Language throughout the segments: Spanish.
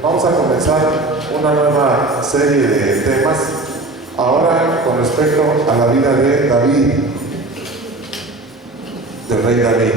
Vamos a comenzar una nueva serie de temas, ahora con respecto a la vida de David, del rey David.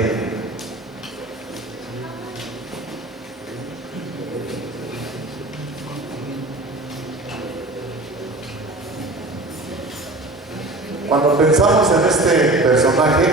Cuando pensamos en este personaje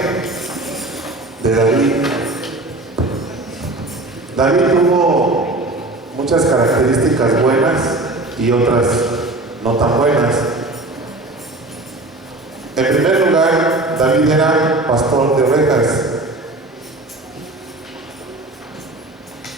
de David, David tuvo muchas características buenas y otras no tan buenas. En primer lugar, David era pastor de ovejas.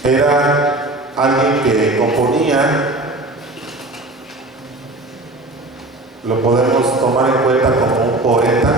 Era alguien que componía, lo podemos tomar en cuenta como un poeta.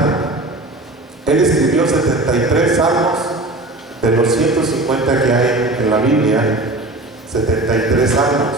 Él escribió 73 salmos de los 150 que hay en la Biblia, 73 salmos.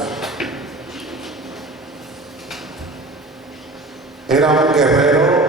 Era un guerrero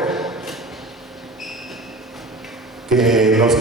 que a los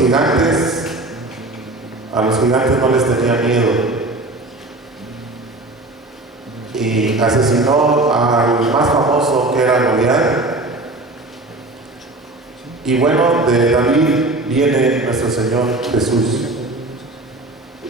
gigantes no les tenía miedo, y asesinó al más famoso, que era Goliat. Y bueno, de David viene nuestro Señor Jesús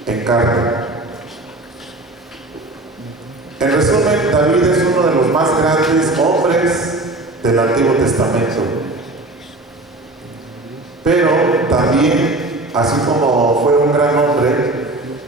en carne. En resumen, David es uno de los más grandes hombres del Antiguo Testamento. Pero también, así como fue un gran hombre,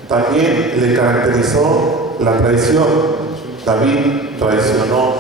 también le caracterizó la traición. David traicionó,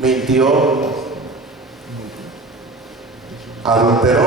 mintió, adulteró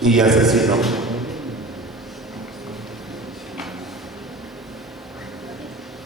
y asesinó.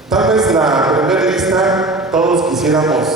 Tal vez la primera lista todos quisiéramos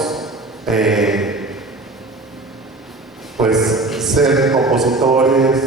pues ser compositores,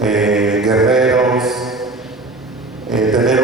guerreros, tener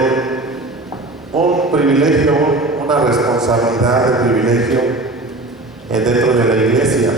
un privilegio, una responsabilidad de privilegio dentro de la iglesia.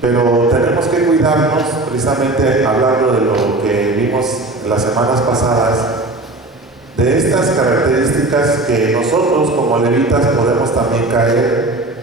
Pero tenemos que cuidarnos, precisamente hablando de lo que vimos las semanas pasadas, de estas características que nosotros como levitas podemos también caer,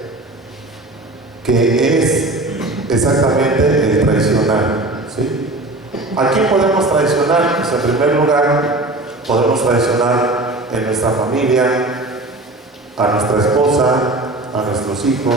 que es exactamente el traicionar, ¿sí? ¿A quién podemos traicionar? Pues en primer lugar, podemos traicionar en nuestra familia, a nuestra esposa, a nuestros hijos.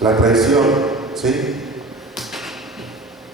La traición, ¿sí?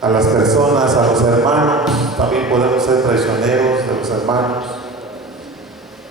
A las personas, a los hermanos, también podemos ser traicioneros de los hermanos.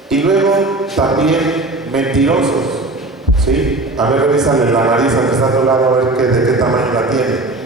Y luego también mentirosos, ¿sí? A ver, revísale la nariz al que está a tu lado, a ver de qué tamaño la tiene.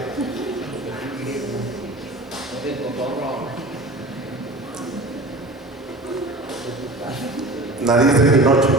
Nariz de Pinocho.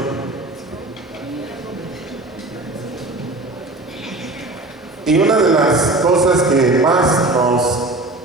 Y una de las cosas que más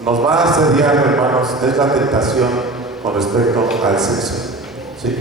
nos va a asediar, hermanos, es la tentación con respecto al sexo, ¿sí?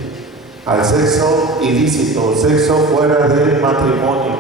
Al sexo ilícito, sexo fuera del matrimonio.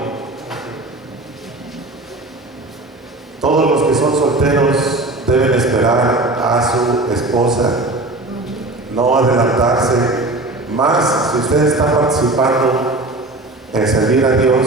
Todos los que son solteros deben esperar a su esposa, no adelantarse. Más si usted está participando en servir a Dios,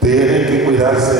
tienen que cuidarse,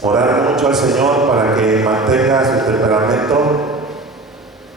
orar mucho al Señor para que mantenga su temperamento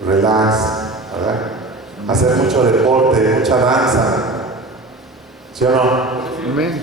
relax, ¿verdad? Hacer mucho deporte, mucha danza, ¿sí o no? Amén.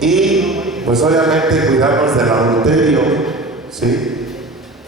Y pues obviamente cuidarnos del adulterio, ¿sí?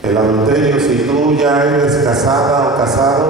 El adulterio, si tú ya eres casada o casado,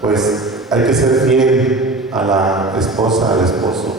pues hay que ser fiel a la esposa, al esposo.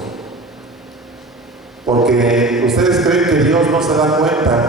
Porque ustedes creen que Dios no se da cuenta.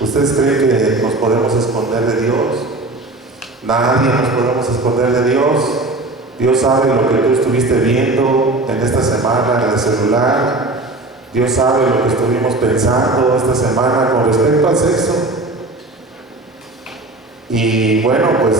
Ustedes creen que nos podemos esconder de Dios. Nadie nos podemos esconder de Dios. Dios sabe lo que tú estuviste viendo en esta semana en el celular. Dios sabe lo que estuvimos pensando esta semana con respecto al sexo. Y bueno, pues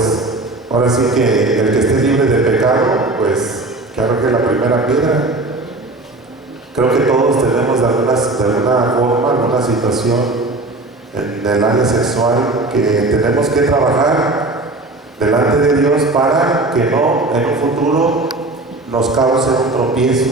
ahora sí que el que esté libre de pecado, pues que arroje la primera piedra. Creo que todos tenemos de alguna forma, alguna situación en el área sexual que tenemos que trabajar delante de Dios para que no en un futuro nos cause un tropiezo,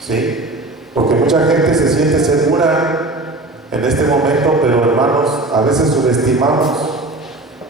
¿sí? Porque mucha gente se siente segura en este momento, pero hermanos, a veces subestimamos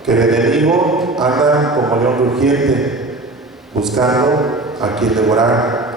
que el enemigo anda como león rugiente buscando a quien devorar,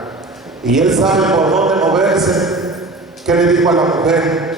y él sabe por dónde moverse. ¿Qué le dijo a la mujer?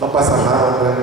No pasa nada, mujer,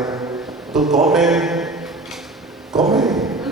tú come,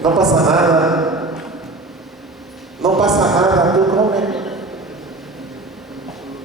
no pasa nada, no pasa nada, tú come.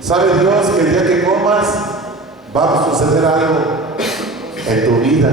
¿Sabe Dios que el día que comas va a suceder algo en tu vida,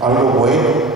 algo bueno?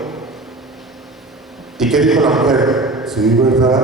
¿Y qué dijo la mujer? Sí, ¿verdad?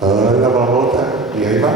La babota, y ahí va.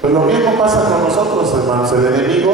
Pues lo mismo pasa con nosotros, hermanos. El enemigo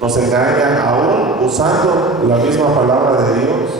nos engaña aún usando la misma palabra de Dios.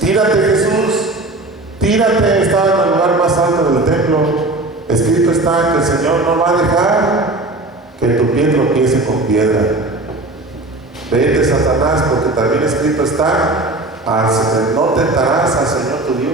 Tírate, Jesús, tírate, estaba en el lugar más alto del templo. Escrito está que el Señor no va a dejar que tu pie tropiece con piedra. Vete, Satanás, porque también escrito está: no tentarás al Señor tu Dios.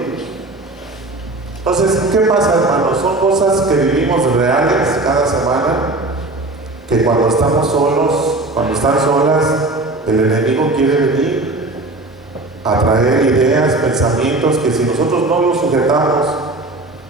Entonces, ¿qué pasa, hermanos? Son cosas que vivimos reales cada semana, que cuando estamos solos, cuando están solas, el enemigo quiere venir a traer ideas, pensamientos que si nosotros no los sujetamos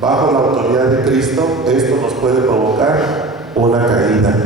bajo la autoridad de Cristo, esto nos puede provocar una caída.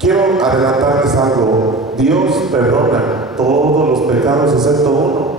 Quiero adelantarles algo. Dios perdona todos los pecados excepto uno: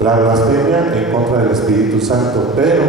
la blasfemia en contra del Espíritu Santo. Pero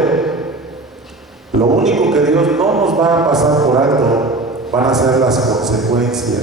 lo único que Dios no nos va a pasar por alto van a ser las consecuencias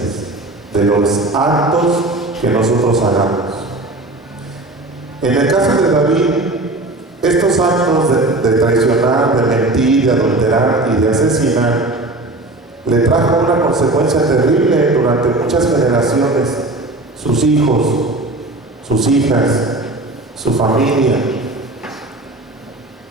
de los actos que nosotros hagamos. En el caso de David, estos actos de traicionar, de mentir, de adulterar y de asesinar le trajo una consecuencia terrible durante muchas generaciones: sus hijos, sus hijas, su familia.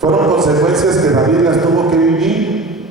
Fueron consecuencias que David las tuvo que vivir.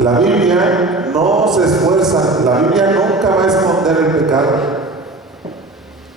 La Biblia no se esfuerza, la Biblia nunca va a esconder el pecado.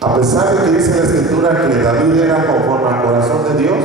A pesar de que dice la Escritura que David era conforme al corazón de Dios,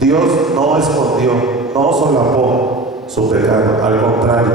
Dios no escondió, no solapó su pecado, al contrario.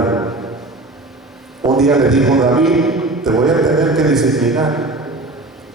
Un día le dijo: David, te voy a tener que disciplinar.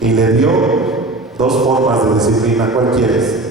Y le dio dos formas de disciplina. ¿Cuál quieres?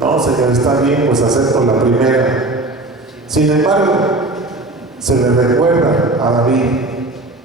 No, Señor, está bien, pues acepto la primera. Sin embargo, se le recuerda a David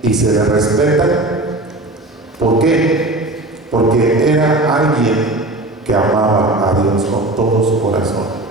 y se le respeta. ¿Por qué? Porque era alguien que amaba a Dios con todo su corazón.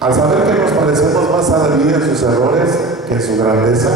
Al saber que nos parecemos más a David en sus errores que en su grandeza,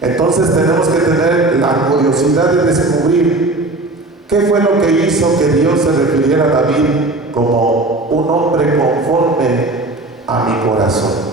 entonces tenemos que tener la curiosidad de descubrir qué fue lo que hizo que Dios se refiriera a David como un hombre conforme a mi corazón.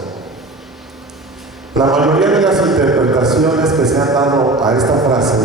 La mayoría de las interpretaciones que se han dado a esta frase,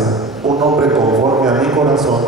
un hombre conforme a mi corazón,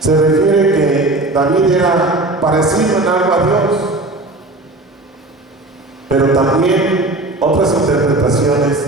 se refiere que David era parecido en algo a Dios. Pero también otras interpretaciones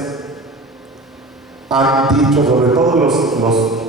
han dicho, sobre todo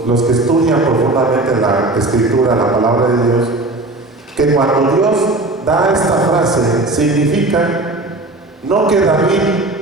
los que estudian profundamente la Escritura, la palabra de Dios, que cuando Dios da esta frase, significa no que David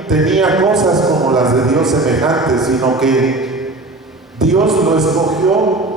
tenía cosas como las de Dios semejantes, sino que Dios lo escogió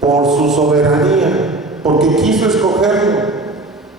por su soberanía, porque quiso escogerlo,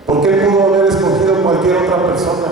porque él pudo haber escogido cualquier otra persona,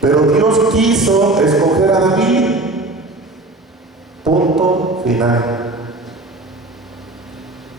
pero Dios quiso escoger a David. Punto final.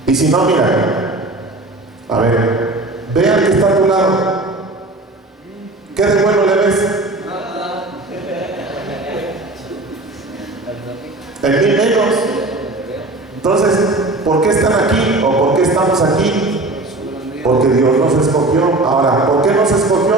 Y si no, mira, a ver, ve al que está a tu lado. ¿Qué de bueno le ves? En mí menos. Entonces, ¿por qué están aquí? ¿O por qué estamos aquí? Porque Dios nos escogió. Ahora, ¿por qué nos escogió?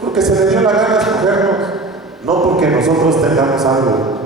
Porque se le dio la gana escogernos, no porque nosotros tengamos algo.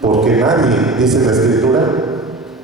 Porque nadie, dice la Escritura,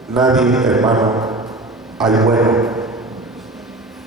nadie, hermano, hay bueno.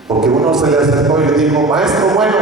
Porque uno se le acercó y le dijo: maestro bueno,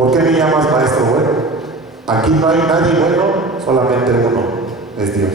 ¿Por qué me llamas maestro bueno? Aquí no hay nadie bueno, solamente uno, es Dios.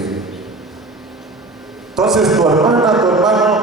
Entonces tu hermana, tu hermano,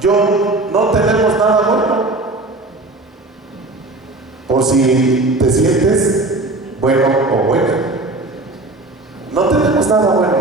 yo no tenemos nada bueno. Por si te sientes bueno o buena, no tenemos nada bueno.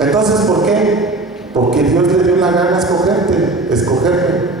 Entonces, ¿por qué? Porque Dios le dio la gana escogerme.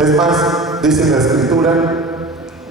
Es más, dice en la Escritura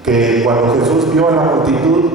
que cuando Jesús vio a la multitud,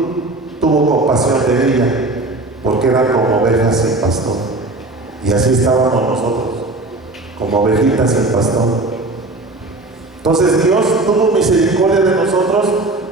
tuvo compasión de ella, porque eran como ovejas sin pastor. Y así estábamos nosotros, como ovejitas sin pastor. Entonces Dios tuvo misericordia de nosotros,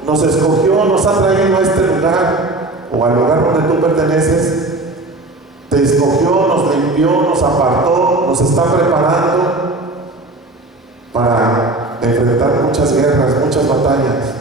nos escogió, nos ha traído a este lugar, o al lugar donde tú perteneces. Te escogió, nos limpió, nos apartó, nos está preparando para enfrentar muchas guerras, muchas batallas.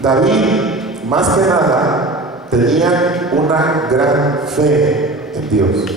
David, más que nada, tenía una gran fe en Dios.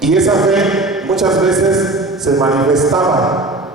Y esa fe muchas veces se manifestaba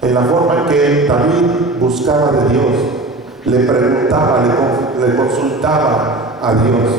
en la forma en que David buscaba de Dios, le preguntaba, le consultaba a Dios.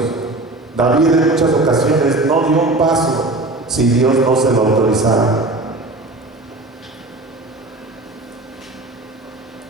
David en muchas ocasiones no dio un paso si Dios no se lo autorizara.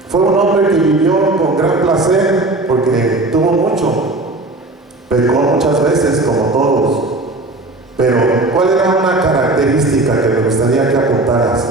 Fue un hombre que vivió con gran placer porque tuvo mucho, pecó muchas veces como todos. Pero ¿cuál era una característica que me gustaría que apuntaras?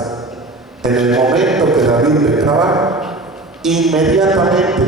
En el momento que David pecaba, inmediatamente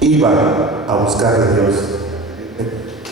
iba a buscar a Dios,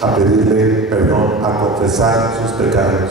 a pedirle perdón, a confesar sus pecados.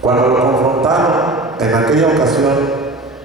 Cuando lo confrontaron en aquella ocasión,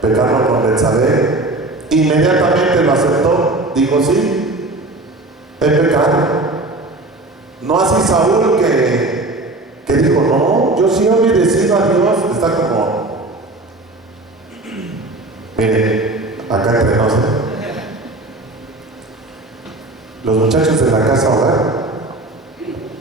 pecando con Betsabé, inmediatamente lo aceptó, dijo sí, he pecado. No así Saúl que dijo, no, yo sí he obedecido a Dios. Está como, miren, acá entre nosotros, los muchachos de la casa hogar,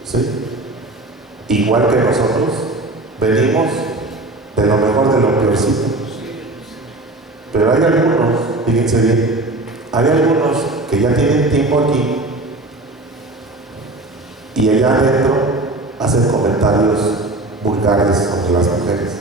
¿sí? Igual que nosotros, venimos de lo mejor de lo peorcito. Pero hay algunos, fíjense bien, hay algunos que ya tienen tiempo aquí y allá adentro hacen comentarios vulgares contra las mujeres.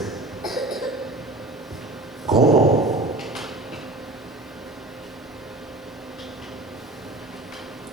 ¿Cómo?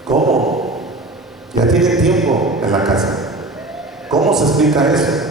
¿Cómo? Ya tienen tiempo en la casa. ¿Cómo se explica eso?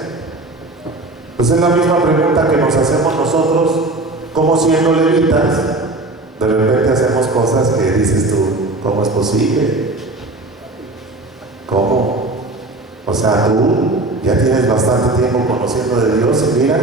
Pues es la misma pregunta que nos hacemos nosotros, como siendo levitas, de repente hacemos cosas que dices tú, ¿cómo es posible? ¿Cómo? O sea, tú ya tienes bastante tiempo conociendo de Dios y mira.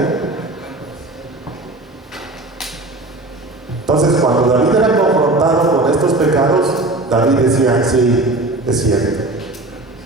Entonces, cuando David era confrontado con estos pecados, David decía, sí, es cierto,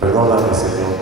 perdóname, Señor.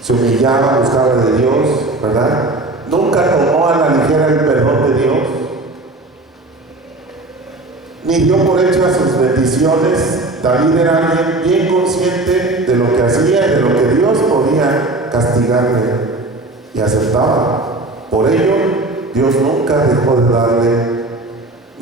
Se humillaba, buscaba de Dios, ¿verdad? Nunca tomó a la ligera el perdón de Dios, ni dio por hechas sus bendiciones. David era alguien bien consciente de lo que hacía y de lo que Dios podía castigarle, y aceptaba. Por ello, Dios nunca dejó de darle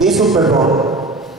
ni su perdón,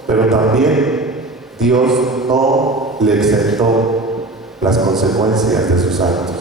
pero también Dios no le exentó las consecuencias de sus actos.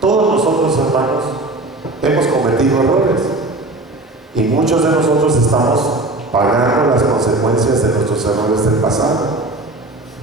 Todos nosotros, hermanos, hemos cometido errores y muchos de nosotros estamos pagando las consecuencias de nuestros errores del pasado.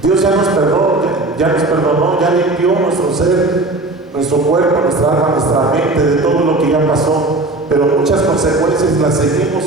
Dios ya nos perdonó, ya limpió nuestro ser, nuestro cuerpo, nuestra alma, nuestra mente de todo lo que ya pasó, pero muchas consecuencias las seguimos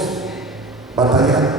batallando.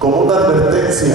Como una advertencia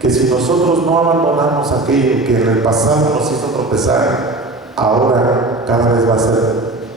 que si nosotros no abandonamos aquello que en el pasado nos hizo tropezar, ahora cada vez va a ser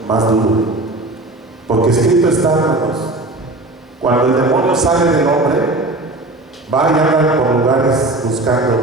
más duro. Porque escrito está, hermanos, cuando el demonio sale del hombre, va y anda por lugares buscando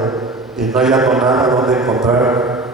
y no haya con nada donde encontrar,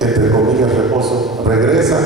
entre comillas, reposo. Regresa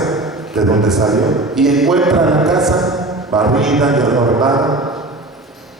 de donde salió y encuentra la casa barrida y adornada,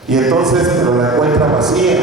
y entonces, pero la encuentra vacía,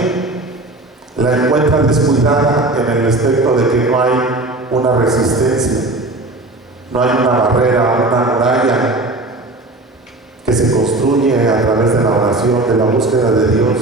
la encuentra descuidada en el aspecto de que no hay una una resistencia, no hay una barrera, una muralla que se construye a través de la oración, de la búsqueda de Dios,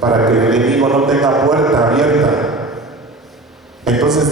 para que el enemigo no tenga puerta abierta. Entonces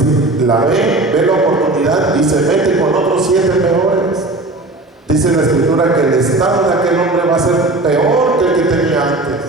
la ve la oportunidad y se mete con otros 7 peores. Dice la Escritura que el estado de aquel hombre va a ser peor que el que tenía antes.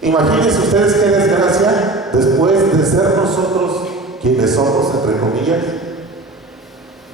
Imagínense ustedes qué desgracia, después de ser nosotros quienes somos, entre comillas,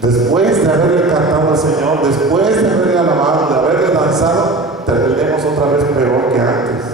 después de haberle cantado al Señor, después de haberle alabado, de haberle danzado, terminemos otra vez peor que antes.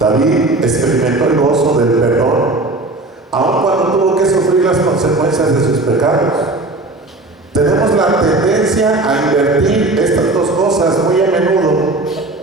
David experimentó el gozo del perdón, aun cuando tuvo que sufrir las consecuencias de sus pecados. Tenemos la tendencia a invertir estas dos cosas muy a menudo.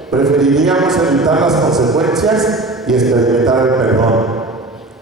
Preferiríamos evitar las consecuencias y experimentar el perdón.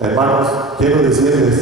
Hermanos, quiero decirles,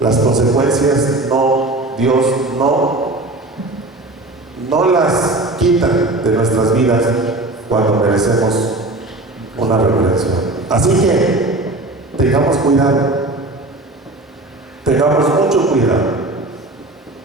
las consecuencias Dios no las quita de nuestras vidas cuando merecemos una reprensión. Así que tengamos cuidado, tengamos mucho cuidado.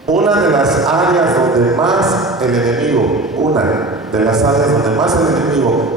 Una de las áreas donde más el enemigo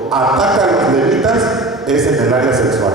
ataca a los levitas es en el área sexual,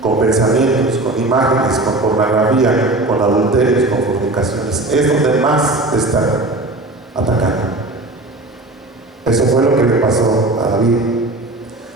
con pensamientos, con imágenes, con pornografía, con adulterios, con fornicaciones. Es donde más están atacando. Eso fue lo que le pasó a David.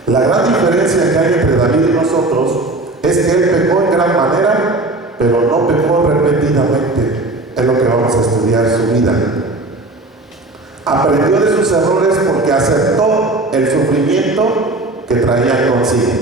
La gran diferencia que hay entre David y nosotros es que él pecó en gran manera, pero no pecó repetidamente. Es lo que vamos a estudiar su vida. Aprendió de sus errores porque aceptó el sufrimiento que traía consigo.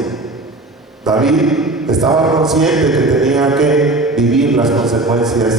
David estaba consciente que tenía que vivir las consecuencias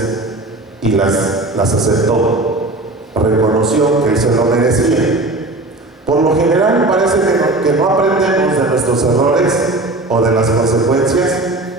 y las aceptó. Reconoció que él se lo merecía. Por lo general parece que no aprendemos de nuestros errores o de las consecuencias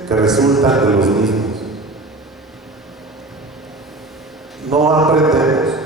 que resultan de los mismos. No aprendemos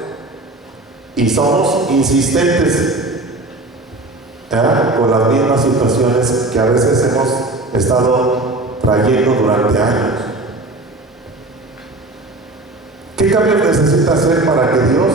y somos insistentes con las mismas situaciones que a veces hemos estado trayendo durante años. ¿Qué cambios necesita hacer para que Dios?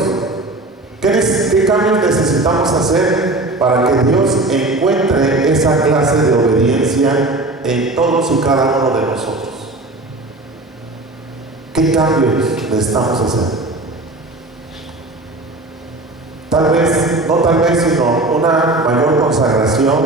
¿Qué cambios necesitamos hacer para que Dios encuentre esa clase de obediencia en todos y cada uno de nosotros? ¿Qué cambios necesitamos hacer? Sino una mayor consagración,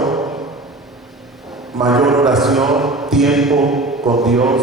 mayor oración, tiempo con Dios,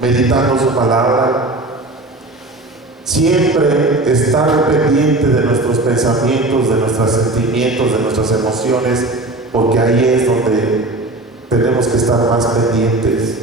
meditando su palabra. Siempre estar pendiente de nuestros pensamientos, de nuestros sentimientos, de nuestras emociones, porque ahí es donde tenemos que estar más pendientes.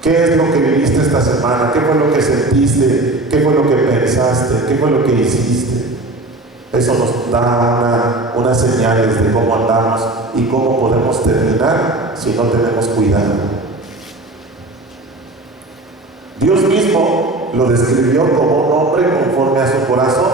¿Qué es lo que viviste esta semana? ¿Qué fue lo que sentiste? ¿Qué fue lo que pensaste? ¿Qué fue lo que hiciste? Eso nos da unas señales de cómo andamos y cómo podemos terminar si no tenemos cuidado. Dios mismo lo describió como un hombre conforme a su corazón.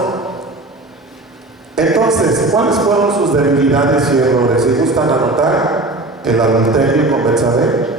Entonces, ¿cuáles fueron sus debilidades y errores? Si gustan anotar, el adulterio con Betsabé.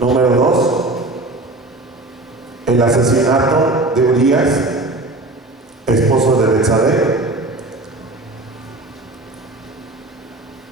Número 2, el asesinato de Urías, esposo de Betsabé.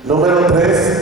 Número 3,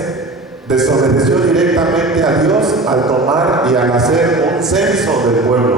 desobedeció directamente a Dios al tomar y al hacer un censo del pueblo.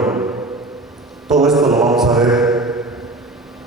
Todo esto lo vamos a ver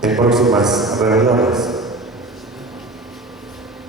en próximas reuniones.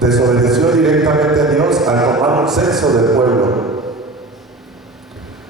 Desobedeció directamente a Dios al tomar un censo del pueblo.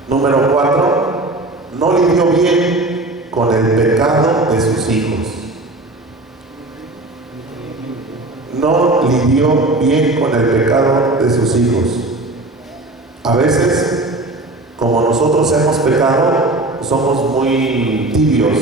Número 4, no lidió bien con el pecado de sus hijos. No lidió bien con el pecado de sus hijos. A veces, como nosotros hemos pecado, somos muy tibios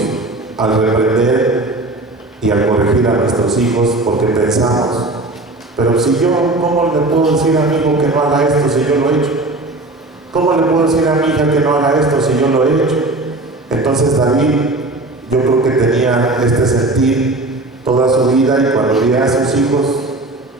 al reprender y al corregir a nuestros hijos porque pensamos, pero si yo, ¿cómo le puedo decir a mi hijo que no haga esto si yo lo he hecho? ¿Cómo le puedo decir a mi hija que no haga esto si yo lo he hecho? Entonces David, yo creo que tenía este sentir toda su vida, y cuando veía a sus hijos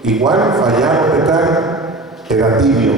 igual fallar o pecar era tibio.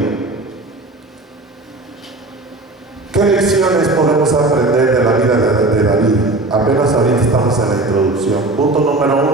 ¿Qué lecciones podemos aprender de la vida de David? Apenas ahorita estamos en la introducción. Punto número 1,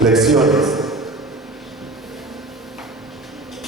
lecciones.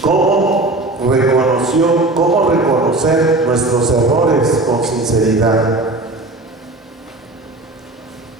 ¿Cómo reconocer nuestros errores con sinceridad?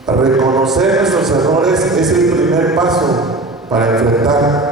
Reconocer nuestros errores es el primer paso para enfrentarlos.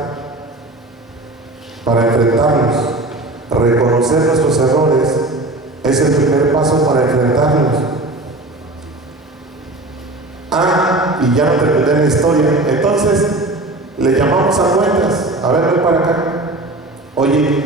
Reconocer nuestros errores es el primer paso para enfrentarlos. Y ya no terminé la historia. Entonces le llamamos a cuentas. A ver, ven para acá. Oye,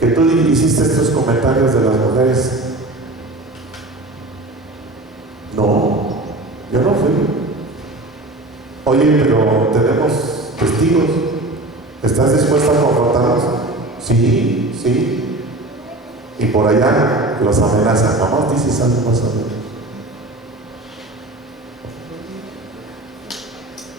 que tú hiciste estos comentarios de las mujeres. No, yo no fui. Oye, pero tenemos testigos. ¿Estás dispuesto a confrontarlos? Sí, sí. Y por allá los amenazan. Nomás dices algo más o menos.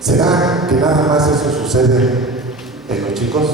¿Será que nada más eso sucede en los chicos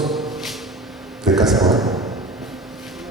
de casa abajo?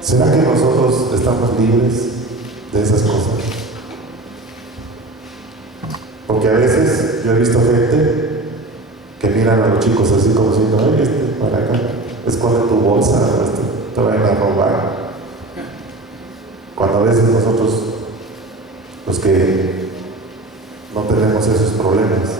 ¿Será que nosotros estamos libres de esas cosas? Porque a veces yo he visto gente que miran a los chicos así como diciendo, ay, para acá, esconde tu bolsa, te vayan a robar. Cuando a veces nosotros, los que no tenemos esos problemas,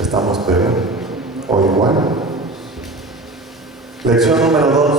estamos peor o igual. Lección número 2.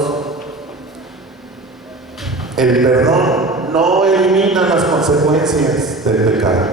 El perdón no elimina las consecuencias del pecado.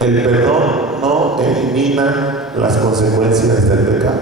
El perdón no elimina las consecuencias del pecado.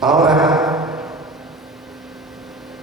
Ahora,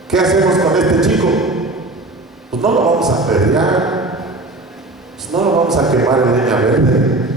¿qué hacemos con este chico? Pues no lo vamos a apedrear. No lo vamos a quemar en leña verde.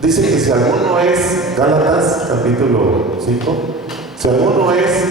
Dice que si alguno es, Gálatas capítulo 5, si alguno es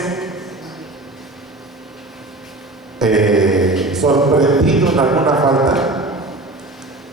sorprendido en alguna falta,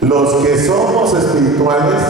los que somos espirituales,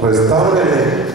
restáurenle.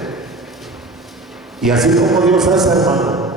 Y así como Dios hace, hermano,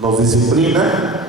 nos disciplina.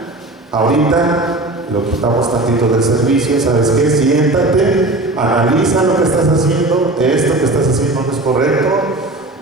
Ahorita lo quitamos tantito del servicio, ¿sabes qué? Siéntate, analiza lo que estás haciendo, esto que estás haciendo no es correcto,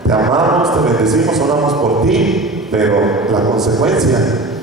te amamos, te bendecimos, oramos por ti, pero la consecuencia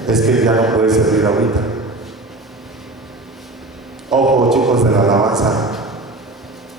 es que ya no puedes servir ahorita. Ojo, chicos de la alabanza,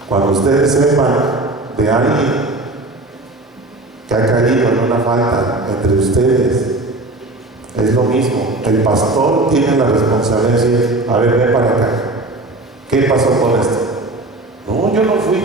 cuando ustedes sepan de alguien que ha caído en una falta entre ustedes, es lo mismo. El pastor tiene la responsabilidad de decir, a ver, ven para acá. ¿Qué pasó con esto? No, yo no fui.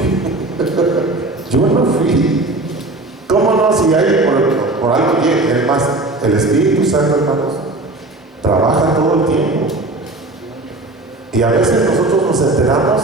Yo no fui. ¿Cómo no? Si hay por algo bien, es más, el Espíritu Santo, hermanos, trabaja todo el tiempo. Y a veces nosotros nos enteramos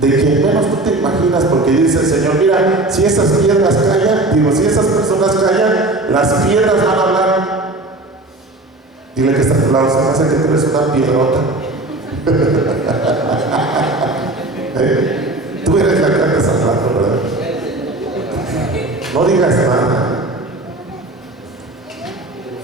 de quien menos tú te imaginas, porque dice el Señor, mira, si esas piedras callan, si esas personas callan, las piedras van a hablar. Dile que está a tu lado, se me hace que tú eres una piedrota. Tú eres la que andas hablando, ¿verdad? No digas nada.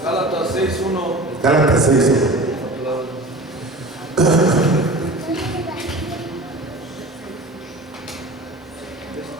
Gálatas 6:1. Gálatas 6:1.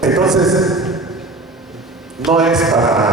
Entonces, no es para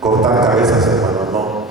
cortar cabezas, hermano, no.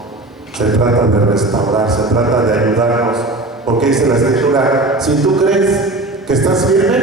Se trata de restaurar, se trata de ayudarnos, porque dice la Escritura, si tú crees que estás firme,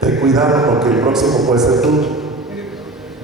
ten cuidado porque el próximo puede ser tú.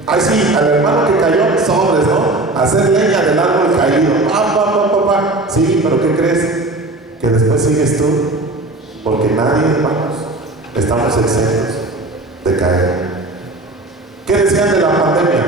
Ay, sí, al hermano que cayó, sobres, ¿no? Hacer leña del árbol caído. Sí, pero ¿qué crees? Que después sigues tú, porque nadie, hermanos, estamos exentos de caer. ¿Qué decían de la pandemia?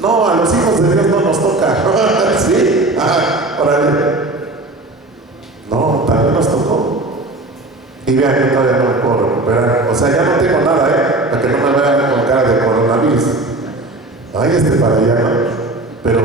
No, a los hijos de Dios no nos toca. ¿Sí? Órale. No, también nos tocó. Y vean que todavía no me puedo recuperar. O sea, ya no tengo nada, para que no me vean con cara de coronavirus. Ay, para allá, ¿no? Pero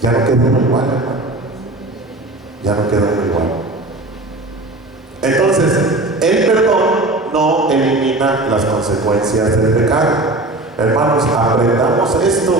ya no quedó igual, hermano. Ya no quedó igual. Entonces, el perdón no elimina tenía las consecuencias del pecado. Hermanos, aprendamos esto.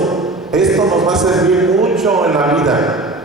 Esto nos va a servir mucho en la vida.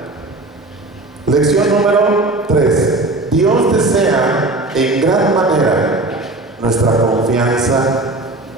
Lección número 3. Dios desea en gran manera nuestra confianza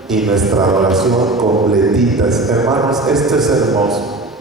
y nuestra adoración completitas. Hermanos, esto es hermoso.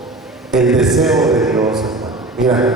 El deseo de Dios, hermano. Mira,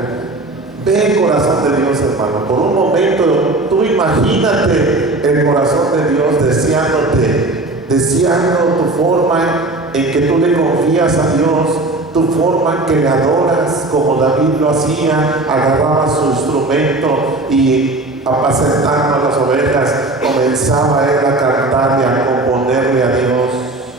ve el corazón de Dios, hermano. Por un momento, tú imagínate el corazón de Dios deseándote, deseando tu forma en que tú le confías a Dios, tu forma en que le adoras, como David lo hacía, agarraba su instrumento y apacentando a las ovejas, comenzaba él a cantarle, a componerle a Dios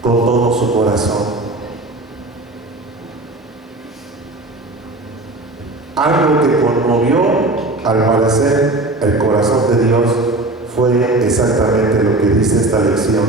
con todo su corazón. Algo que conmovió, al parecer, el corazón de Dios fue exactamente lo que dice esta lección: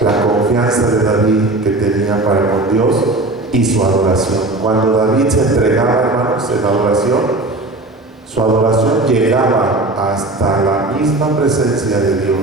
la confianza de David que tenía para con Dios y su adoración. Cuando David se entregaba, hermanos, en adoración, su adoración llegaba hasta la misma presencia de Dios.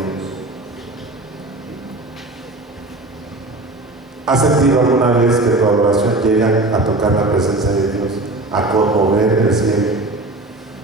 ¿Has sentido alguna vez que tu adoración llega a tocar la presencia de Dios, a conmover el cielo,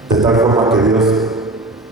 de tal forma que Dios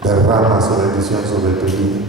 derrama su bendición sobre tu vida?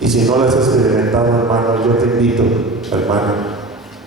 Y si no lo has experimentado, hermano, yo te invito, hermano,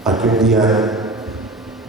a que un día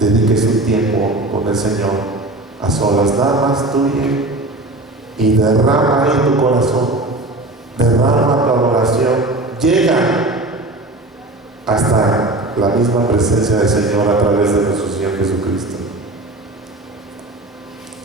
dediques un tiempo con el Señor a solas, nada más tuyo, y derrama ahí tu corazón, derrama tu adoración, llega hasta la misma presencia del Señor a través de nuestro Señor Jesucristo.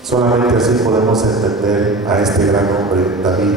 Solamente así podemos entender a este gran hombre, David,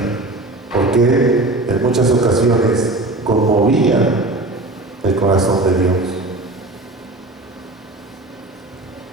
porque en muchas ocasiones conmovía el corazón de Dios.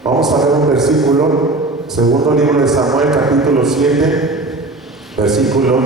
Vamos a ver un versículo, segundo libro de Samuel, capítulo 7, versículo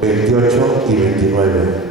28 y 29.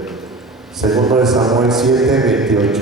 Segundo de Samuel 7, 28.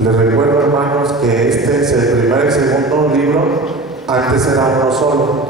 Les recuerdo, hermanos, que este es el primer y segundo libro. Antes era uno solo,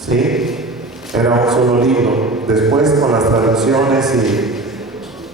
¿sí? Era un solo libro. Después, con las traducciones y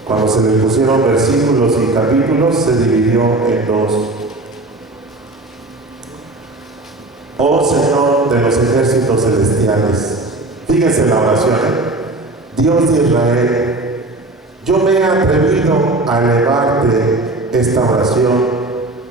cuando se le pusieron versículos y capítulos, se dividió en dos. Oh Señor de los ejércitos celestiales, fíjense la oración, Dios de Israel, yo me he atrevido a elevarte esta oración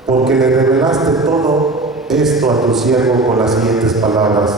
porque le revelaste todo esto a tu siervo con las siguientes palabras: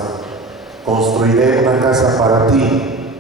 construiré una casa para ti,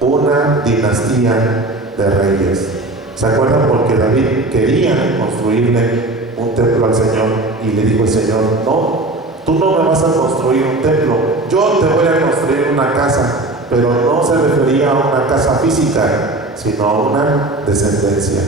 una dinastía de reyes. ¿Se acuerdan? Porque David quería construirle un templo al Señor y le dijo el Señor: no, tú no me vas a construir un templo, yo te voy a construir una casa. Pero no se refería a una casa física, sino a una descendencia.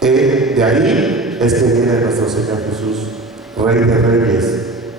De ahí es que viene nuestro Señor Jesús, Rey de Reyes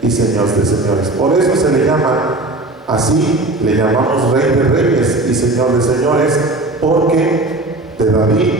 y Señor de Señores. Por eso se le llama así, le llamamos Rey de Reyes y Señor de Señores, porque de David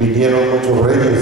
vinieron muchos reyes,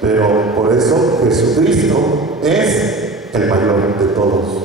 pero por eso Jesucristo es el mayor de todos.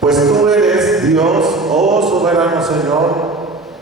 Pues tú eres Dios, oh soberano Señor,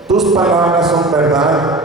tus palabras son verdad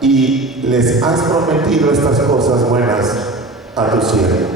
y les has prometido estas cosas buenas a tu siervo.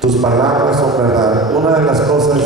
Tus palabras son verdad. Una de las cosas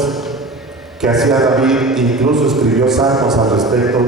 que hacía David, incluso escribió salmos al respecto,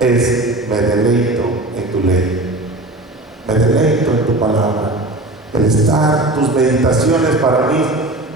es: me deleito en tu ley, me deleito en tu palabra. El estar, tus meditaciones para mí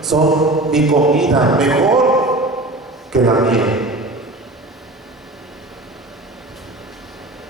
son mi comida, mejor que la mía.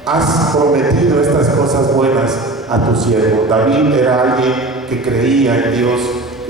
Has prometido estas cosas buenas a tu siervo. David era alguien que creía en Dios,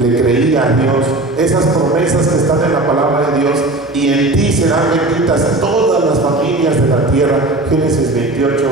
le creía a Dios, esas promesas que están en la palabra de Dios: y en ti serán benditas todas las familias de la tierra. Génesis 28.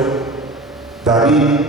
David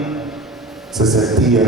se sentía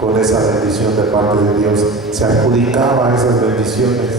con esa bendición de parte de Dios, se adjudicaba esas bendiciones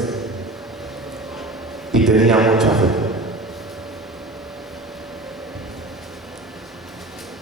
y tenía mucha fe.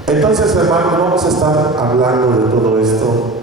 Entonces, hermanos, vamos a estar hablando de todo esto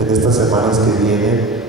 en estas semanas que vienen,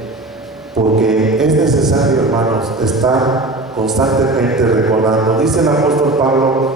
porque es necesario, hermanos, estar constantemente recordando. Dice el apóstol Pablo: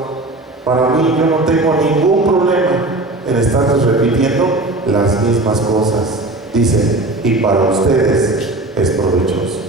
para mí, yo no tengo ningún problema en estar repitiendo las mismas cosas. Dice, y para ustedes es provechoso.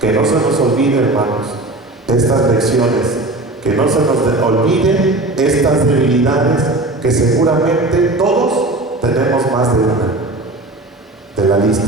Que no se nos olvide, hermanos, estas lecciones, que no se nos olviden estas debilidades, que seguramente todos tenemos más de una de la lista,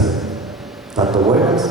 tanto buenas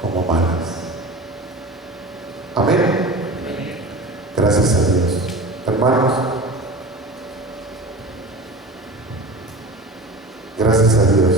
como malas. Amén. Gracias a Dios. Hermanos, gracias a Dios.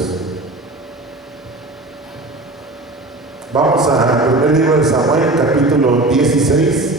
Vamos al primer libro de Samuel, capítulo 16.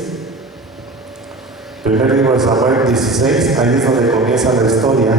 Primer libro de Samuel 16, ahí es donde comienza la historia.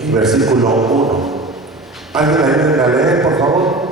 Y versículo 1. ¿Alguien ayúdenme a leer, por favor?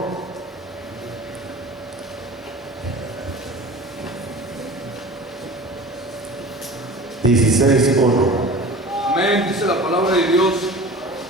Amén, dice la palabra de Dios.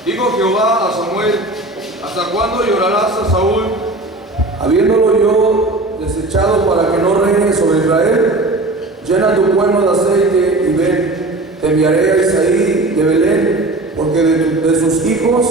Dijo Jehová a Samuel: ¿hasta cuándo llorarás a Saúl, habiéndolo yo desechado para que no reine sobre Israel? Llena tu cuerno de aceite y ven, te enviaré a Isaí de Belén, porque de sus hijos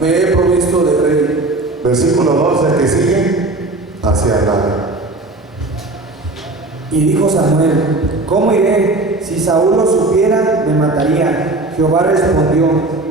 me he provisto de rey. Versículo 2, el que sigue, hacia el lado. Y dijo Samuel: ¿cómo iré? Si Saúl lo supiera, me mataría. Jehová respondió: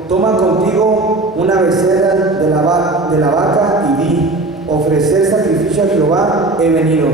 toma contigo una becerra de la vaca y di: ofrecer sacrificio a Jehová he venido.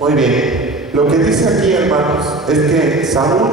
Muy bien. Lo que dice aquí, hermanos, es que Saúl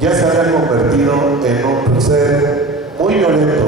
ya se había convertido en un ser muy violento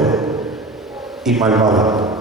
y malvado.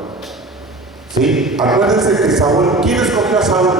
¿Sí? Acuérdense que Saúl, ¿quién escogió a Saúl?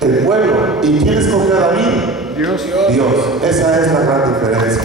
El pueblo. ¿Y quién escogió a David? Dios. Dios. Esa es la gran diferencia.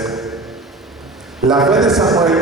La fe de Samuel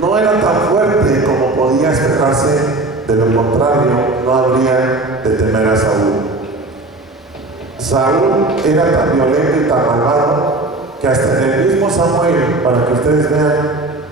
no era tan fuerte como podía esperarse, de lo contrario, no habría de temer a Saúl. Saúl era tan violento y tan malvado que hasta en el mismo Samuel, para que ustedes vean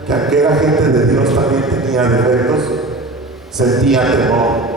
que aunque era gente de Dios, también tenía defectos, sentía temor.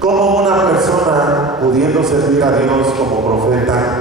¿Cómo una persona, pudiendo servir a Dios como profeta,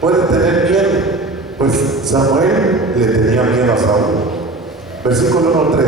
puede tener miedo? Pues Samuel le tenía miedo a Saúl. Versículo 1-3.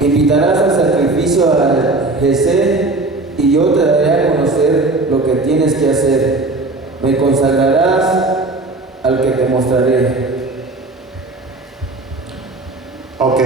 Invitarás al sacrificio a Jesé, y yo te daré a conocer lo que tienes que hacer. Me consagrarás al que te mostraré. Ok,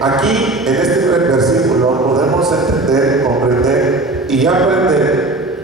aquí en este versículo podemos entender, comprender y aprender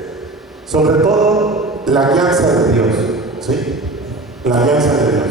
sobre todo la guianza de Dios, ¿sí? La guianza de Dios.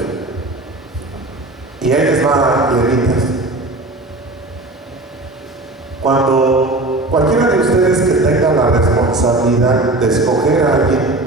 Y ahí les va, levitas. Cuando cualquiera de ustedes que tenga la responsabilidad de escoger a alguien,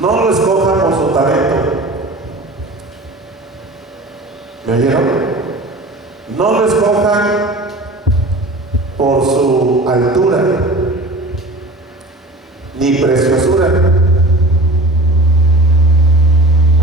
no lo escoja por su talento. ¿Me oyeron? No lo escojan por su altura, ni preciosura,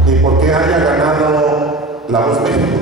ni porque haya ganado La Voz México,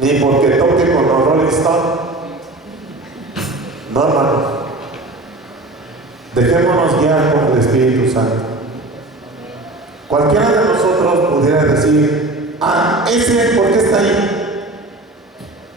ni porque toque con los Rolling Stones. No, hermano. Dejémonos guiar por el Espíritu Santo. Cualquiera de nosotros pudiera decir: ah, ese, ¿por qué está ahí?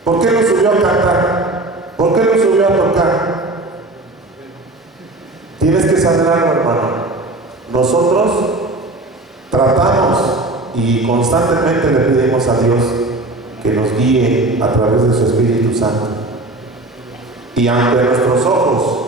¿Por qué lo subió a cantar? ¿Por qué lo subió a tocar? Tienes que saber algo, hermano. Nosotros tratamos y constantemente le pedimos a Dios que nos guíe a través de su Espíritu Santo. Y ante nuestros ojos,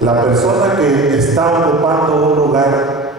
la persona que está ocupando un lugar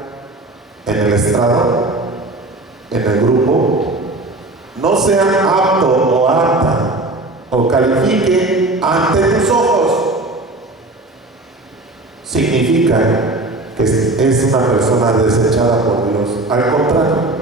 en el estrado, en el grupo, no sea apto o apta o califique ante tus ojos, significa que es una persona desechada por Dios. Al contrario,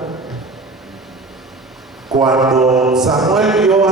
cuando Samuel vio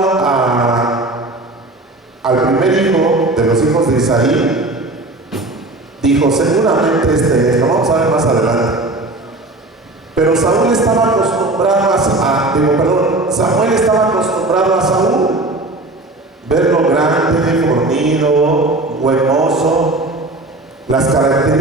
al primer hijo de los hijos de Isaí, dijo: seguramente este es, lo vamos a ver más adelante. Pero Samuel estaba acostumbrado Samuel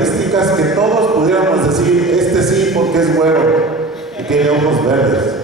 características que todos pudiéramos decir, este sí porque es güero y tiene ojos verdes.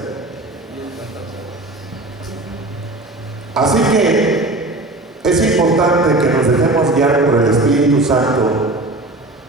Así que es importante que nos dejemos guiar por el Espíritu Santo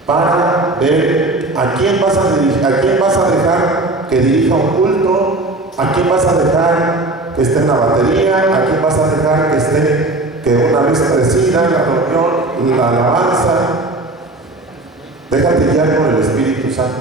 para ver a quién vas a dejar que dirija un culto, a quién vas a dejar que esté en la batería, a quién vas a dejar que una vez presida la reunión, la alabanza. Déjate guiar por el Espíritu Santo.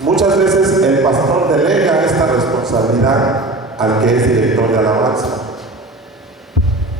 Muchas veces el pastor delega esta responsabilidad al que es director de alabanza.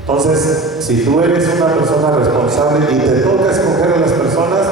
Entonces, si tú eres una persona responsable y te toca escoger a las personas,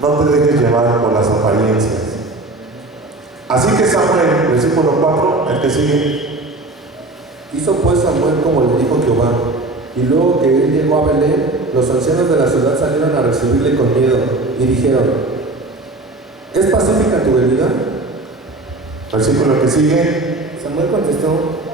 no te dejes llevar por las apariencias. Así que Samuel, versículo 4, el que sigue. Hizo pues Samuel como le dijo Jehová, y luego que él llegó a Belén, los ancianos de la ciudad salieron a recibirle con miedo, y dijeron: ¿es pacífica tu venida? Versículo que sigue. Samuel contestó: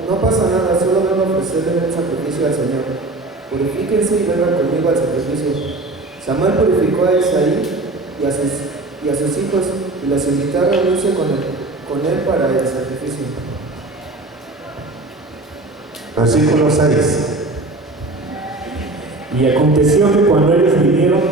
no pasa nada, solo vengo a ofrecerle un sacrificio al Señor. Purifíquense y vengan conmigo al sacrificio. Samuel purificó a Isaí y a sus hijos y los invitó a reunirse con él para el sacrificio. Versículo 6. Y aconteció que cuando ellos vinieron,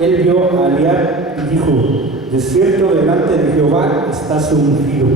él vio a Eliab y dijo: de cierto delante de Jehová está su ungido.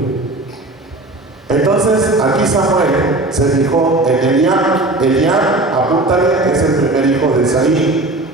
Entonces aquí Samuel se fijó en Eliab. Eliab, apúntale, es el primer hijo de Isaí.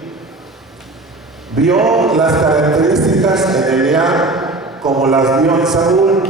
Vio las características en Eliab como las vio en Saúl.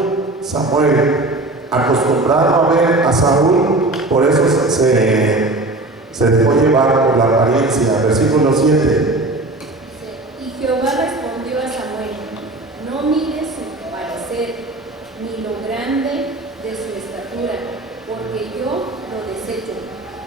Samuel, acostumbrado a ver a Saúl, por eso se dejó llevar por la apariencia. Versículo 7. Y Jehová respondió a Samuel: no mires su parecer, ni lo grande de su estatura, porque yo lo desecho.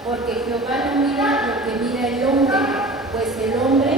Porque Jehová no mira lo que mira el hombre, pues el hombre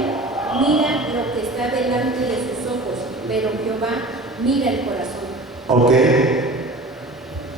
mira lo que está delante de sus ojos, pero Jehová mira el corazón. Ok.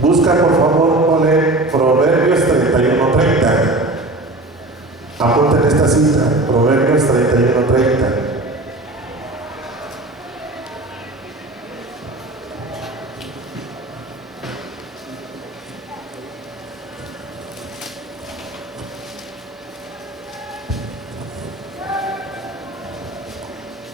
Busca por favor, ponle Proverbios 31:30. Apunten esta cita, Proverbios 31:30.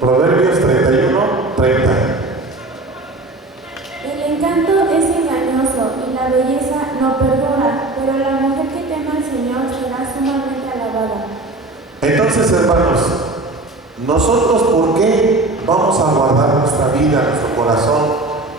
Proverbios 31:30. El encanto es engañoso y la belleza no perdura, pero la mujer que teme al Señor será sumamente alabada. Entonces, hermanos, nosotros, ¿por qué vamos a guardar nuestra vida, nuestro corazón?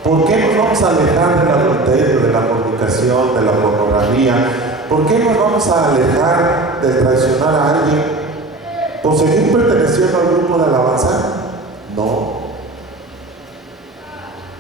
¿Por qué nos vamos a alejar del adulterio, de la fornicación, de la pornografía? ¿Por qué nos vamos a alejar de traicionar a alguien? ¿Por seguir perteneciendo al grupo de alabanza? No.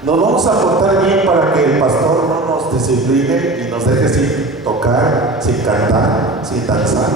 Nos vamos a portar bien para que el pastor no nos discipline y nos deje sin tocar, sin cantar, sin danzar.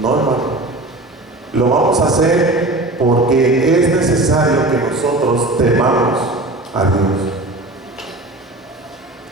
No, hermano. Lo vamos a hacer porque es necesario que nosotros temamos a Dios.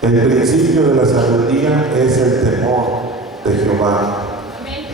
El principio de la sabiduría es el temor de Jehová.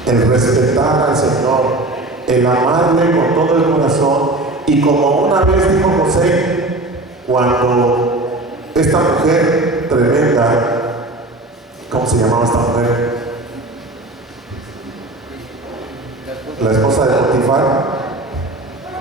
El respetar al Señor, el amarle con todo el corazón. Y como una vez dijo José, cuando esta mujer tremenda, ¿cómo se llamaba esta mujer? La esposa de Potifar,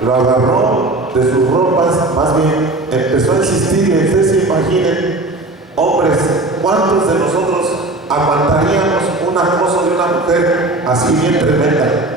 lo agarró de sus ropas, más bien empezó a insistir. Y ustedes se imaginen, hombres, ¿cuántos de nosotros aguantaríamos un acoso de una mujer así bien tremenda?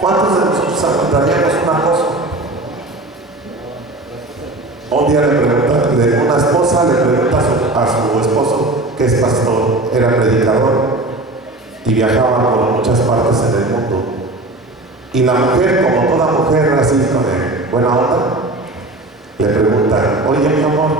¿Cuántos de nosotros aguantaríamos un acoso? Un día una esposa le pregunta a su esposo, que es pastor, era predicador y viajaba por muchas partes en el mundo. Y la mujer, como toda mujer así con buena onda, le pregunta: oye, mi amor,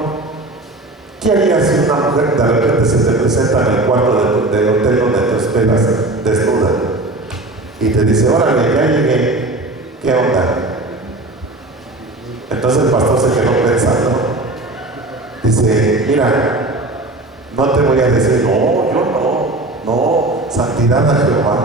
¿qué harías si una mujer de repente se te presenta en el cuarto del hotel donde te esperas desnuda y te dice: órale, ya llegué, ¿qué onda? Entonces el pastor se quedó pensando. Dice, mira, no te voy a decir, no, yo no, santidad a Jehová.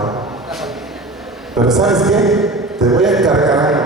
Pero ¿sabes qué? Te voy a encargar algo.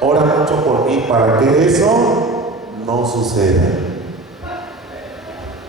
Ora mucho por mí para que eso no suceda.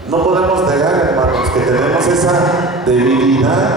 No podemos negar, hermanos, que tenemos esa debilidad.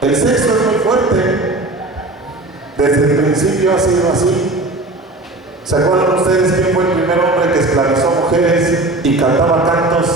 El sexo es muy fuerte. Desde el principio ha sido así. ¿Se acuerdan ustedes quién fue el primer hombre que esclavizó mujeres y cantaba cantos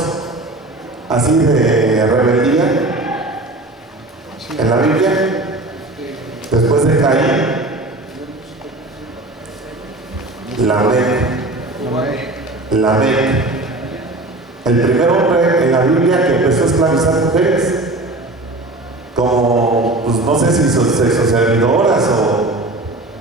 así de rebeldía en la Biblia? Después de Caín, Lamec. El primer hombre en la Biblia que empezó a esclavizar mujeres, como, pues no sé si sexoservidoras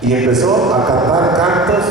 y empezó a cantar cantos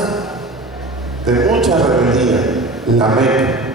de mucha rebeldía. Lamec.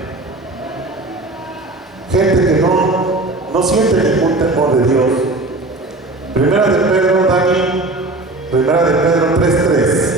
Gente que no siente ningún temor de Dios. Primera de Pedro, Dani, Primera de Pedro 3:3.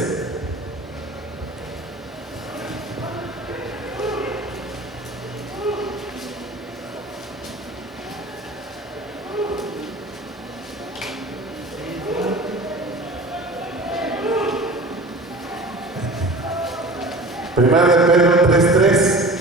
Primera de Pedro 3:3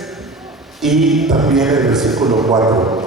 y también el versículo 4.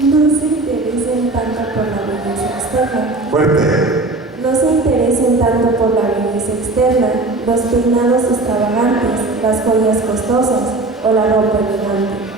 No se interesen tanto por la belleza externa. Fuerte. No se interesen tanto por la belleza externa, los peinados extravagantes, las joyas costosas o la ropa elegante.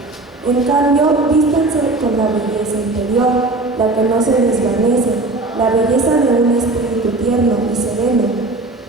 En cambio, vístanse con la belleza interior, la que no se desvanece, la belleza de un espíritu tierno y sereno,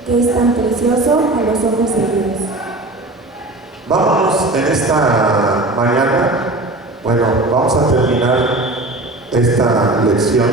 que es tan precioso a los ojos de Dios. Vámonos en esta mañana. Bueno, vamos a terminar esta lección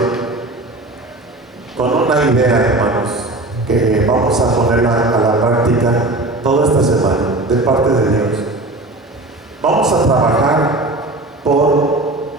con una idea, hermanos, que vamos a ponerla a la práctica toda esta semana, de parte de Dios. Vamos a trabajar por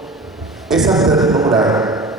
esa ternura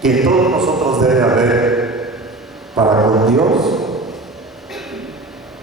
que en todos nosotros debe haber para con Dios,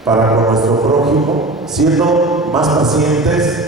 para con nuestro prójimo, siendo más pacientes,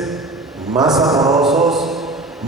más amorosos,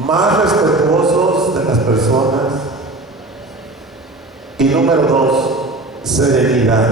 más respetuosos de las personas. Y número 2, serenidad.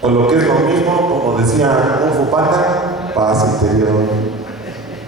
O lo que es lo mismo, como decía un Fupata, paz interior,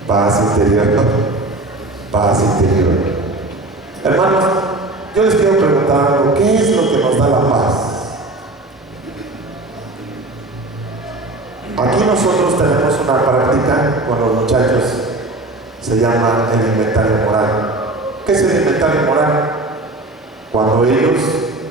paz interior, paz interior. Hermanos, yo les quiero preguntar algo. ¿Qué es lo que nos da la paz? Aquí nosotros tenemos una práctica con los muchachos, se llama el inventario moral. ¿Qué es el inventario moral? Cuando ellos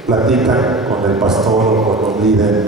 platican con el pastor o con los líderes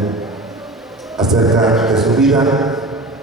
acerca de su vida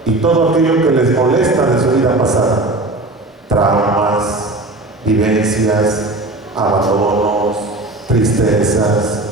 y todo aquello que les molesta de su vida pasada, traumas, vivencias, abandonos, tristezas,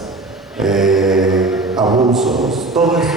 abusos, todo eso.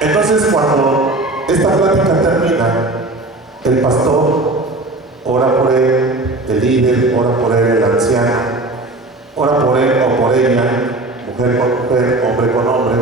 Entonces, cuando esta plática termina, el pastor ora por él, el líder ora por él, el anciano ora por él o por ella, mujer con mujer, hombre con hombre.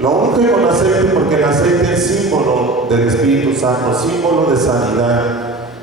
Lo unge con aceite, porque el aceite es símbolo del Espíritu Santo, símbolo de sanidad,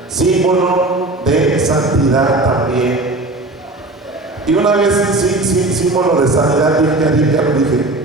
símbolo de santidad también. Y una vez, símbolo de sanidad, ya lo dije.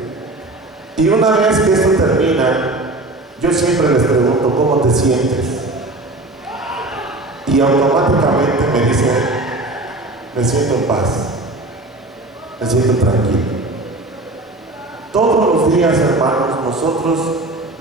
Y una vez que esto termina, yo siempre les pregunto, ¿cómo te sientes? Y automáticamente me dicen, me siento en paz, me siento tranquilo. Todos los días, hermanos, nosotros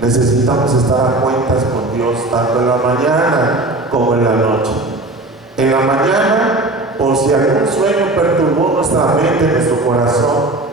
necesitamos estar a cuentas con Dios, tanto en la mañana como en la noche. En la mañana, por si algún sueño perturbó nuestra mente, nuestro corazón,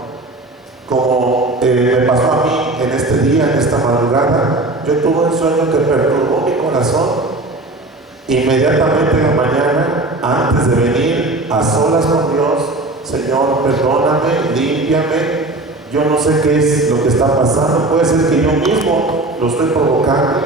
como me pasó a mí en este día, en esta madrugada, yo tuve un sueño que perturbó mi corazón. Inmediatamente en la mañana, antes de venir a solas con Dios, Señor, perdóname, límpiame. Yo no sé qué es lo que está pasando, puede ser que yo mismo lo estoy provocando.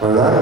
¿verdad?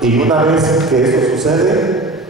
Y una vez que eso sucede,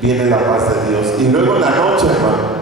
viene la paz de Dios. Y luego en la noche, hermano.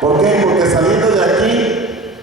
¿Por qué? Porque saliendo de aquí,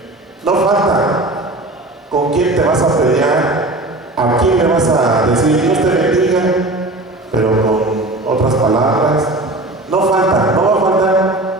no falta con quién te vas a pelear, a quién le vas a decir Dios te bendiga, pero con otras palabras. No falta, no va a faltar.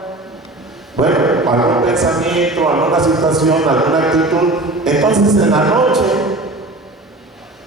Bueno, algún pensamiento, alguna situación, alguna actitud. Entonces en la noche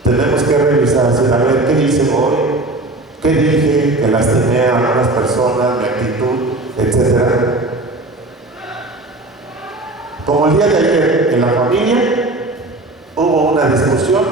tenemos que revisar, a ver qué hice hoy, qué dije, que lastimé a algunas personas, mi actitud, etc. Como el día de ayer en la familia hubo una discusión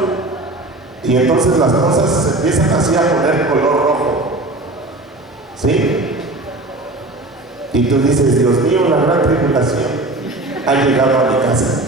y entonces las cosas se empiezan así a poner color rojo, ¿sí? Y tú dices, Dios mío, la gran tribulación ha llegado a mi casa.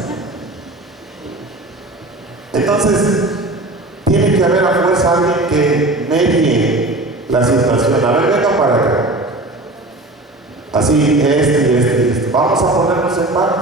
Entonces tiene que haber a fuerza alguien que medie la situación. A ver, venga para acá. Así, este. Vamos a ponernos en paz.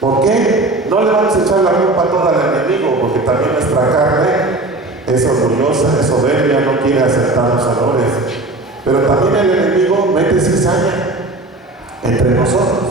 ¿Por qué? No le vamos a echar la culpa toda al enemigo, porque también nuestra carne es orgullosa, es soberbia, no quiere aceptar los errores. Pero también el enemigo mete cizaña entre nosotros.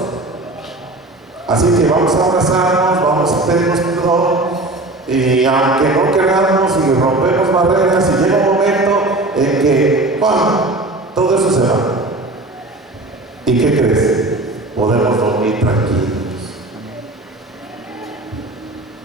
Así que vamos a abrazarnos, vamos a pedirnos perdón, y aunque no queramos y rompemos barreras, y llega un momento en que ¡pam!, todo eso se va. ¿Y qué crees? Podemos dormir tranquilos.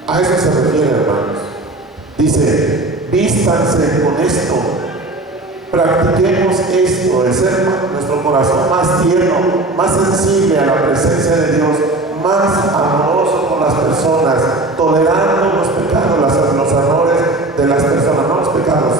A eso se refiere, hermanos. Dice, vístanse con esto, practiquemos esto, de ser nuestro corazón más tierno, más sensible a la presencia de Dios, más amoroso con las personas, tolerando los pecados, los errores de las personas, no los pecados,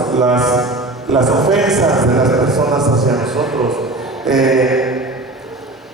las ofensas de las personas hacia nosotros,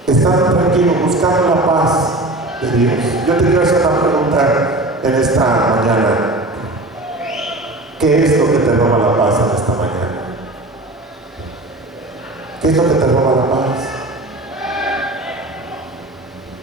estando tranquilos, buscando la paz de Dios. Yo te quiero hacer una pregunta en esta mañana. ¿Qué es lo que te roba la paz en esta mañana? ¿Qué es lo que te roba la paz?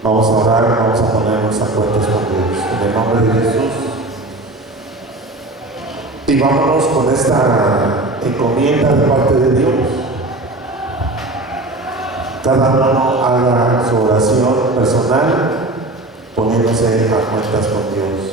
Vamos a orar, vamos a ponernos a cuentas con Dios, en el nombre de Jesús. Y vámonos con esta encomienda de parte de Dios. Cada uno haga su oración personal, poniéndose a cuentas con Dios.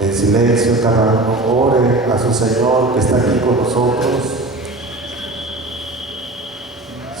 En silencio, cada uno ore a su Señor que está aquí con nosotros.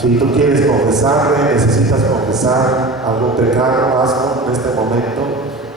Si tú quieres confesarle, necesitas confesar algún pecado, hazlo en este momento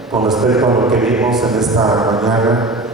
con respecto a lo que vimos en esta mañana.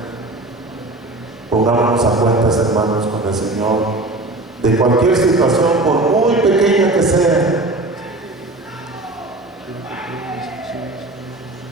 Pongámonos a cuentas, hermanos, con el Señor de cualquier situación, por muy pequeña que sea,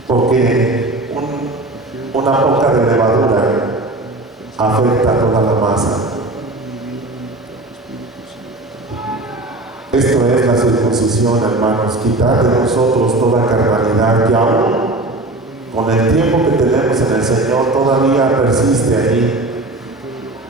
porque una poca de levadura afecta a toda la masa. Esto es la circuncisión, hermanos, quitar de nosotros toda carnalidad que aún con el tiempo que tenemos en el Señor todavía persiste allí.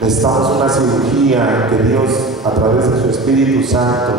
Necesitamos una cirugía, que Dios a través de su Espíritu Santo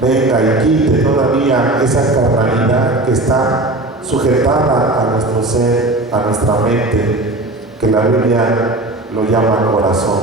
venga y quite todavía esa carnalidad que está sujetada a nuestro ser, a nuestra mente, que la Biblia lo llama corazón.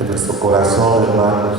En nuestro corazón, hermanos,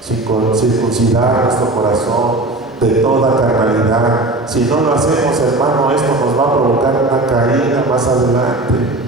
circuncidar nuestro corazón de toda carnalidad. Si no lo hacemos, hermano, esto nos va a provocar una caída más adelante.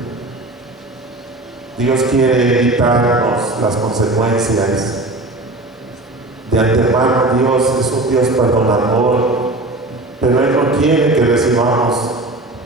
Dios quiere evitarnos las consecuencias. De antemano, Dios es un Dios perdonador, pero Él no quiere que recibamos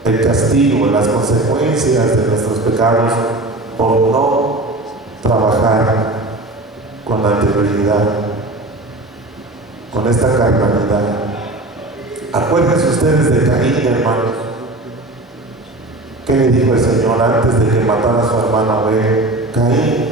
el castigo, las consecuencias de nuestros pecados por no trabajar con anterioridad, con esta carnalidad. Acuérdense ustedes de Caín, hermanos. ¿Qué le dijo el Señor antes de que matara a su hermano Abel? Caín,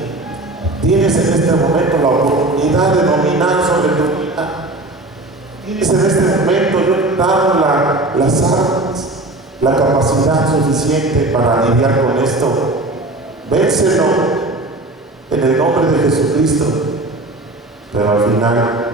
tienes en este momento la oportunidad de dominar sobre tu vida. Tienes en este momento, yo he dado las armas, la capacidad suficiente para lidiar con esto. Vénselo en el nombre de Jesucristo. Pero al final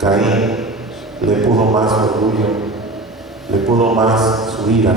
Caín le pudo más su orgullo, le pudo más su ira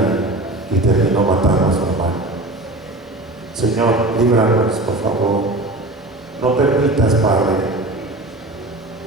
y terminó matando a su hermano. Señor, líbranos, por favor. No permitas, Padre,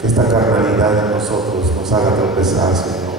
que esta carnalidad en nosotros nos haga tropezar, Señor.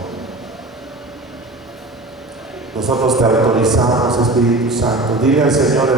Nosotros te autorizamos, Espíritu Santo. Dile al Señor,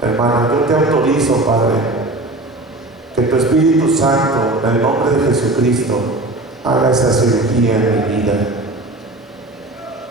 hermano, yo te autorizo, Padre, que tu Espíritu Santo, en el nombre de Jesucristo, haga esa cirugía en mi vida,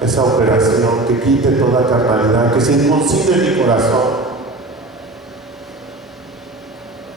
esa operación que quite toda carnalidad, que circuncide mi corazón,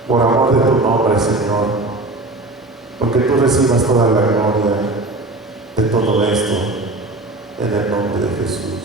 por amor de tu nombre, Señor, porque tú recibas toda la gloria de todo esto, en el nombre de Jesús.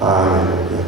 Aleluya.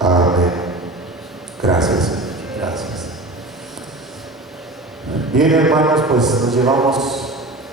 Amén. Gracias, Señor. Gracias. Bien, hermanos, pues nos llevamos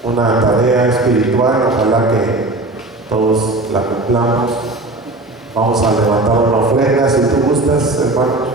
una tarea espiritual, ojalá que todos la cumplamos. Vamos a levantar una ofrenda, si tú gustas, hermano,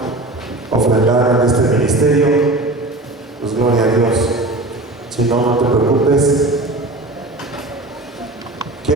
ofrendar en este ministerio, pues gloria a Dios. Si no, no te preocupes,